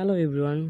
Hello everyone.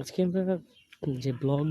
আজকে আমরা যে ব্লগ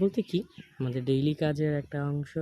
বলতে কি আমাদের ডেইলি কাজের একটা অংশ,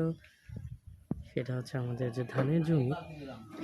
সেটা হচ্ছে আমাদের যে ধানের জমি,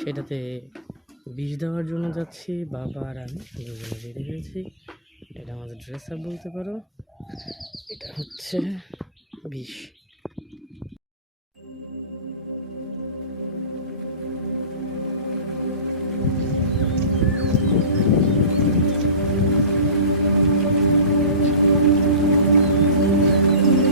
সেটাতে বীজ দেওয়ার জন্য যাচ্ছি। বাবা আর আমি দুজনে রেডি হয়েছি। এটা আমাদের ড্রেস আপ বলতে পারো। এটা হচ্ছে বিষ।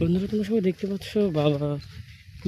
বন্ধুরা, তোমরা সবাই দেখতে পাচ্ছ বাবা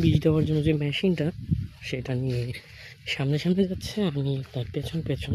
বীজ দেওয়ার জন্য যে মেশিনটা, সেটা নিয়ে সামনে সামনে যাচ্ছে, আমি তার পেছন পেছন।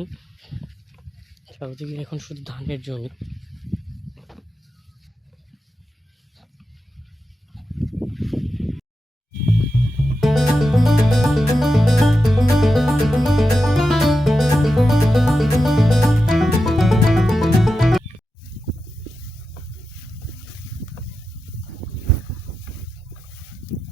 চারদিকে এখন শুধু ধানের জমি।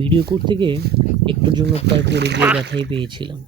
ভিডিও করতে গিয়ে একটুর জন্য প্রায় পড়ে গিয়ে ব্যথাই পেয়েছিলাম।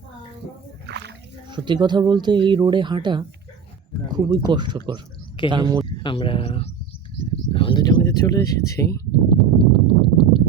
সত্যি কথা বলতে এই রোডে হাঁটা খুবই কষ্টকর। তার মধ্যে আমরা আমাদের জমিতে চলে এসেছি।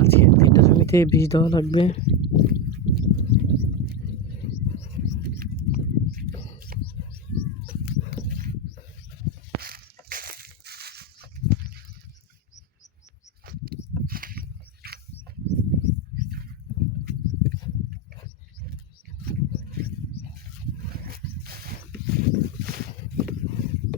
আজকে 3টা জমিতে বীজ দেওয়া লাগবে।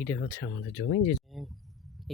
এইটা হচ্ছে আমাদের জমি। যে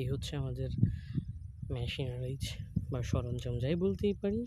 এই হচ্ছে আমাদের মেশিনারিজ বা সরঞ্জাম, যাই বলতেই পারি।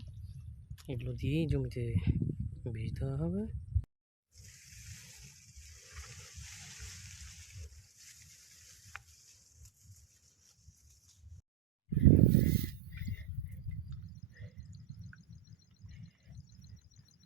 এগুলো দিয়েই জমিতে বীজ দেওয়া হবে।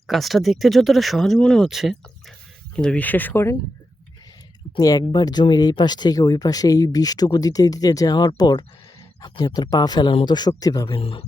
কাজটা দেখতে যতটা সহজ মনে হচ্ছে, কিন্তু বিশ্বাস করেন, আপনি একবার জমির এই পাশ থেকে ওই পাশে এই বীজটুকু দিতে দিতে যাওয়ার পর আপনি আপনার পা ফেলার মতো শক্তি পাবেন না।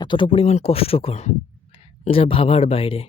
এতটা পরিমাণ কষ্টকর, যা ভাবার বাইরে।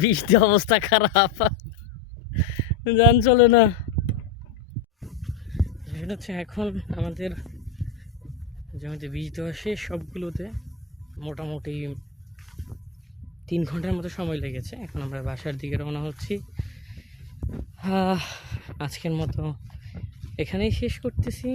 বীজ দিয়ে অবস্থা খারাপ, যান চলে না। সেটা হচ্ছে এখন আমাদের জমিতে বীজ দেওয়া শেষ। সবগুলোতে মোটামুটি 3 ঘন্টার মতো সময় লেগেছে। এখন আমরা বাসার দিকে রওনা হচ্ছি। আজকের মতো এখানেই শেষ করতেছি,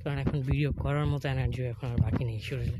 কারণ এখন ভিডিও করার মতো এনার্জি এখন আর বাকি নেই শরীরে।